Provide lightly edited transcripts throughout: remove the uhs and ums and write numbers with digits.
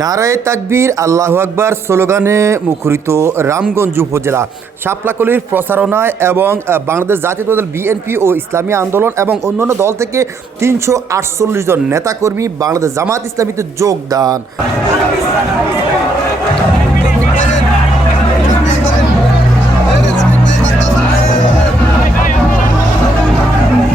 নারায়ে তাকবীর আল্লাহু আকবার স্লোগানে মুখরিত রামগঞ্জ উপজেলা শাপলাকলির প্রচারণায় এবং বাংলাদেশ জাতীয় দল বিএনপি ও ইসলামী আন্দোলন এবং অন্যান্য দল থেকে ৩৪৮ জন নেতাকর্মী বাংলাদেশ জামাত ইসলামীতে যোগদান।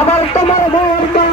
আবার তোমার মার্কা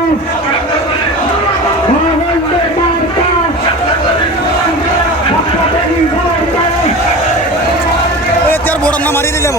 বোর্ডার না মারিয়ে দিলাম।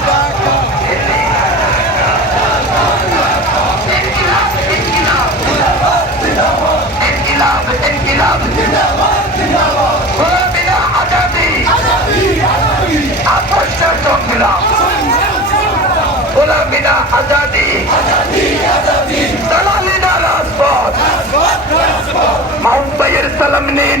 মাহবুব ভাইয়ের সালাম নিন,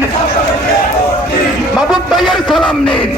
মাহবুব ভাইয়ের সালাম নিন,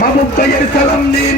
মাহবুব ভাইয়ের সালাম নিন,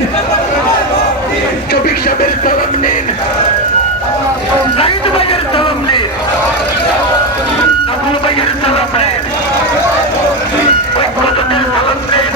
শফিক সাহেবের সালাম নিন, রাইজু ভাইয়ের সালাম নিন, আবুল ভাইয়ের সালাম নিন, সালাম নিন,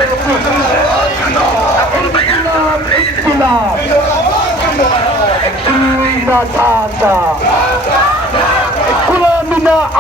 আবুল ভাইয়ের সালাম নিন।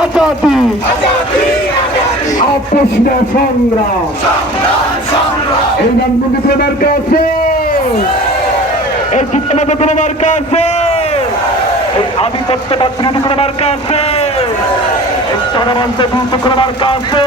আজাদি আপোষ না সংগ্রাম, এই গানগুলি তোমার কাছে, এই চিত্রনাটক তোমার কাছে, এই আধিপত্যবাদ বিরোধী তোমার কাছে, এই জনমঞ্চের বিরুদ্ধে তোমার কাছে,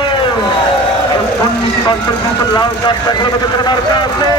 এই দুর্নীতিবাদের বিরুদ্ধে লাল কার্ড দেখানোর তোমার কাছে।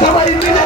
সবাই মিলে